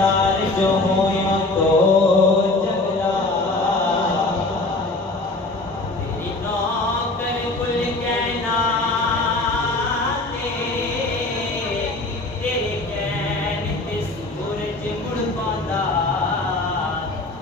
سردار جو ہویا تو جگلا تیری نوکر کل کائنات تیرے کہن تے سورج مڑ پاتا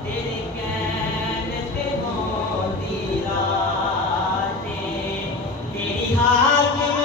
تیرے کہن تے موتی رات تیری حاکم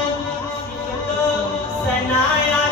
صفت ثنایا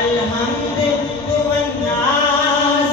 الحمد والناس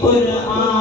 قرآن